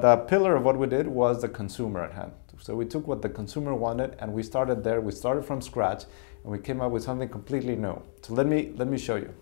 The pillar of what we did was the consumer at hand. So we took what the consumer wanted and we started there. We started from scratch and we came up with something completely new. So let me show you.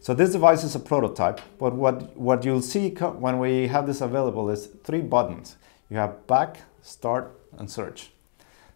So this device is a prototype, but what you'll see when we have this available is 3 buttons. You have back, start, and search.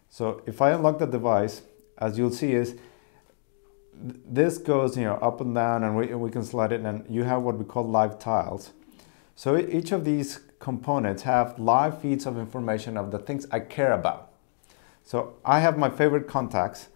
So if I unlock the device, as you'll see is this goes up and down, and we can slide it, and you have what we call live tiles. So each of these components have live feeds of information of the things I care about. So I have my favorite contacts,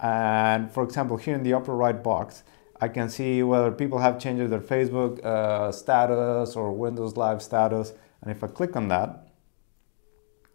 and for example here in the upper right box I can see whether people have changed their Facebook status or Windows Live status, and if I click on that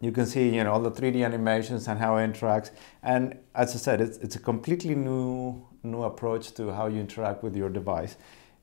you can see all the 3D animations and how it interacts. And as I said, it's a completely new approach to how you interact with your device.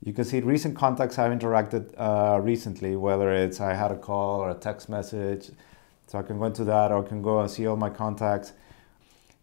You can see recent contacts I've interacted recently, whether it's I had a call or a text message. So I can go into that, or I can go and see all my contacts.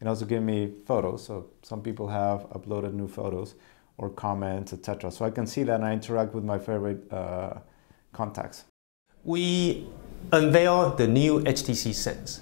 It also gives me photos, so some people have uploaded new photos or comments, etc. So I can see that and I interact with my favorite contacts. We unveiled the new HTC Sense,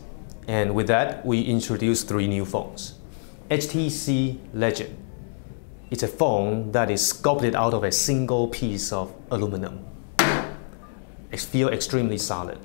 and with that we introduced 3 new phones. HTC Legend. It's a phone that is sculpted out of a single piece of aluminum. It feels extremely solid,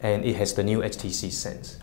and it has the new HTC Sense.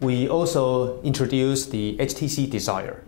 We also introduced the HTC Desire.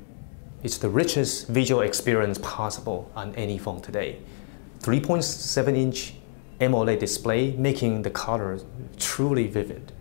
It's the richest visual experience possible on any phone today. 3.7-inch AMOLED display, making the colors truly vivid.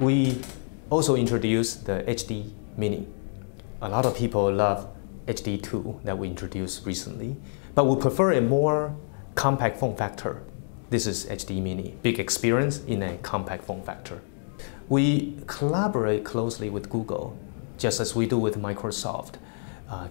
We also introduced the HD Mini. A lot of people love HD2 that we introduced recently, but we prefer a more compact form factor. This is HD Mini, big experience in a compact form factor. We collaborate closely with Google, just as we do with Microsoft.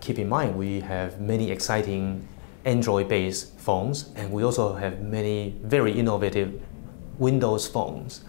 Keep in mind, we have many exciting Android-based phones, and we also have many very innovative Windows phones.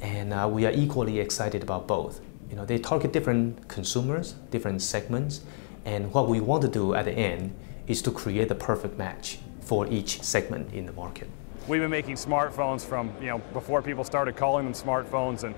And we are equally excited about both. They target different consumers, different segments, and what we want to do at the end is to create the perfect match for each segment in the market. We've been making smartphones from before people started calling them smartphones, and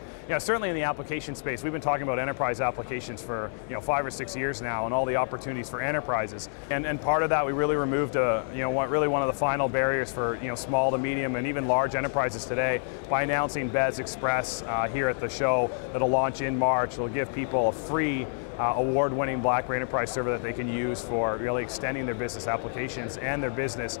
certainly in the application space, we've been talking about enterprise applications for 5 or 6 years now, and all the opportunities for enterprises. And part of that, we really removed really one of the final barriers for small to medium and even large enterprises today by announcing BES Express here at the show. That'll launch in March. It'll give people a free award-winning BlackBerry Enterprise server that they can use for really extending their business applications and their business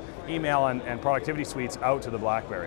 email and productivity suites out to the BlackBerry.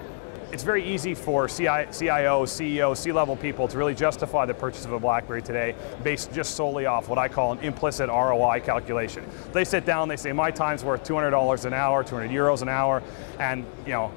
It's very easy for CIOs, CEOs, C-level people to really justify the purchase of a BlackBerry today based just solely off what I call an implicit ROI calculation. They sit down, they say, my time's worth $200 an hour, 200 euros an hour, and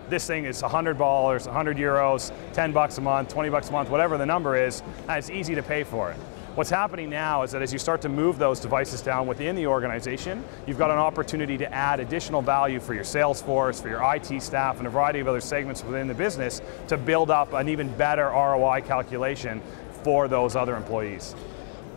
this thing is $100, 100 euros, 10 bucks a month, 20 bucks a month, whatever the number is, and it's easy to pay for it. What's happening now is that as you start to move those devices down within the organization, you've got an opportunity to add additional value for your sales force, for your IT staff, and a variety of other segments within the business to build up an even better ROI calculation for those other employees.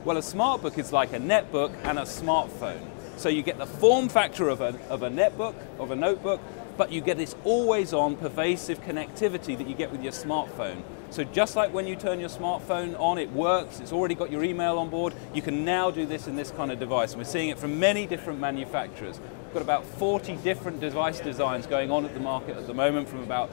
Well, a SmartBook is like a netbook and a smartphone. So you get the form factor of a netbook, of a notebook, but you get this always-on pervasive connectivity that you get with your smartphone. So just like when you turn your smartphone on, it works, it's already got your email on board, you can now do this in this kind of device. And we're seeing it from many different manufacturers. We've got about 40 different device designs going on at the market at the moment from about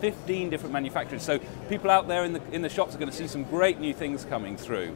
15 different manufacturers. So people out there in the shops are going to see some great new things coming through.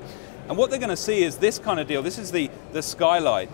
And what they're going to see is this kind of deal. This is the Skylight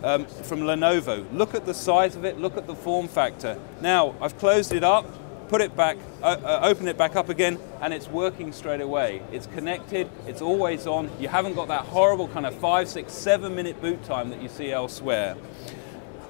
from Lenovo. Look at the size of it, look at the form factor. Now, I've closed it up, put it back, open it back up again, and it's working straight away. It's connected, it's always on. You haven't got that horrible kind of 5, 6, 7 minute boot time that you see elsewhere.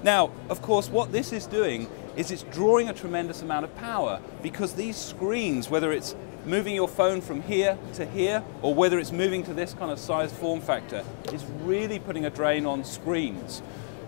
Now, of course, what this is doing is it's drawing a tremendous amount of power, because these screens, whether it's moving your phone from here to here, or whether it's moving to this kind of size form factor, is really putting a drain on screens.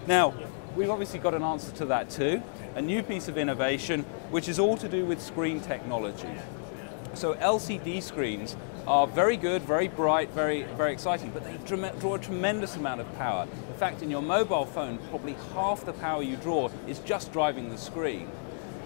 Now, we've obviously got an answer to that too, a new piece of innovation, which is all to do with screen technology. So LCD screens are very good, very bright, very exciting, but they draw a tremendous amount of power. In fact, in your mobile phone, probably half the power you draw is just driving the screen.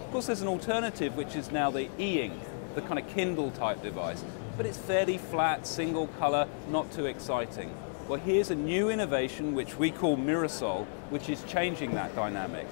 Of course, there's an alternative, which is now the e-ink. the kind of Kindle type device, but it's fairly flat, single color, not too exciting. Well, here's a new innovation which we call Mirasol, which is changing that dynamic.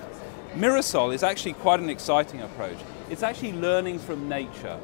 Mirasol is actually quite an exciting approach. It's actually learning from nature.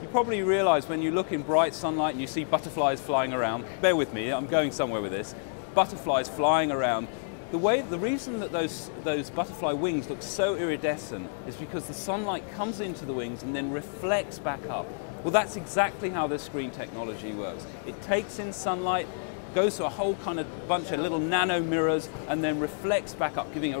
You probably realize when you look in bright sunlight and you see butterflies flying around, bear with me, I'm going somewhere with this, butterflies flying around. The reason that those butterfly wings look so iridescent is because the sunlight comes into the wings and then reflects back up. Well, that's exactly how this screen technology works. It takes in sunlight, goes to a whole kind of bunch of little nano mirrors and then reflects back up, giving a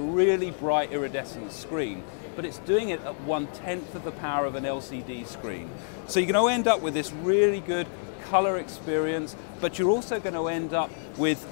really bright iridescent screen. But it's doing it at 1/10 of the power of an LCD screen. So you're going to end up with this really good color experience, but you're also going to end up with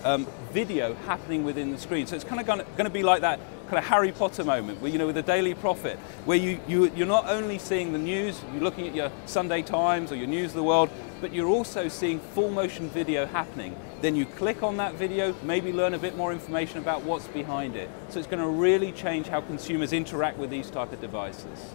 video happening within the screen. So it's kind of going to be like that kind of Harry Potter moment, where, you know, with the Daily Prophet, where you're not only seeing the news, you're looking at your Sunday Times or your News of the World, but you're also seeing full motion video happening. Then you click on that video, maybe learn a bit more information about what's behind it. So it's going to really change how consumers interact with these type of devices.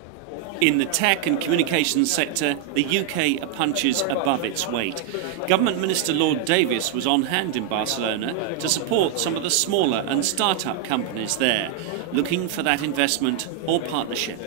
In the tech and communications sector, the UK punches above its weight. Government Minister Lord Davis was on hand in Barcelona to support some of the smaller and start-up companies there, looking for that investment or partnership.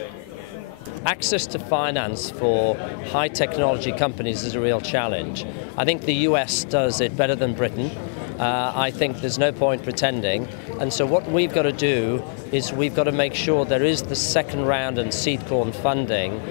Access to finance for high technology companies is a real challenge. I think the US does it better than Britain. I think there's no point pretending. And so what we've got to do is we've got to make sure there is the second round and seed corn funding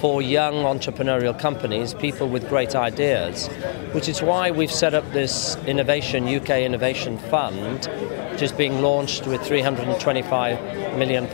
for young entrepreneurial companies, people with great ideas, which is why we've set up this UK Innovation Fund, which is being launched with £325 million.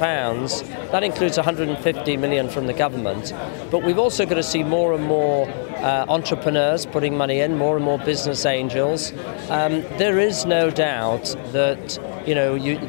That includes 150 million from the government. But we've also got to see more and more entrepreneurs putting money in, more and more business angels. There is no doubt that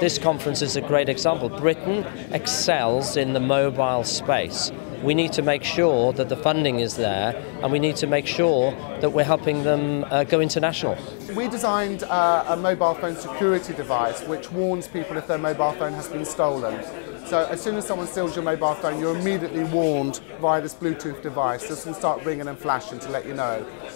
this conference is a great example. Britain excels in the mobile space. We need to make sure that the funding is there, and we need to make sure that we're helping them go international. We designed a mobile phone security device which warns people if their mobile phone has been stolen. So as soon as someone steals your mobile phone, you're immediately warned via this Bluetooth device. This will start ringing and flashing to let you know.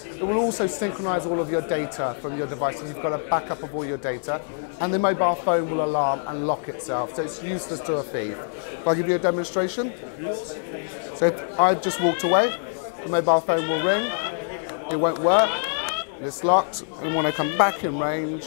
It will also synchronize all of your data from your device, so you've got a backup of all your data, and the mobile phone will alarm and lock itself, so it's useless to a thief. If I give you a demonstration. So if I've just walked away, the mobile phone will ring, it won't work, it's locked, and when I come back in range,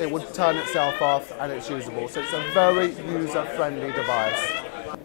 it would turn itself off and it's usable. So it's a very user-friendly device.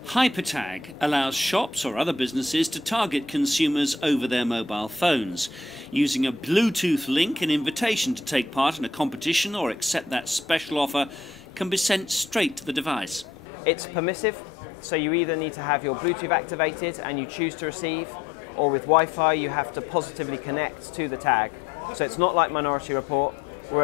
HyperTag allows shops or other businesses to target consumers over their mobile phones. Using a Bluetooth link, an invitation to take part in a competition or accept that special offer can be sent straight to the device. It's permissive, so you either need to have your Bluetooth activated and you choose to receive, or with Wi-Fi you have to positively connect to the tag. So it's not like Minority Report. We're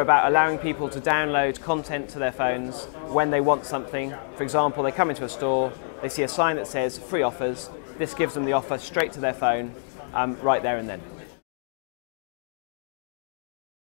about allowing people to download content to their phones when they want something. For example, they come into a store, they see a sign that says free offers. This gives them the offer straight to their phone right there and then.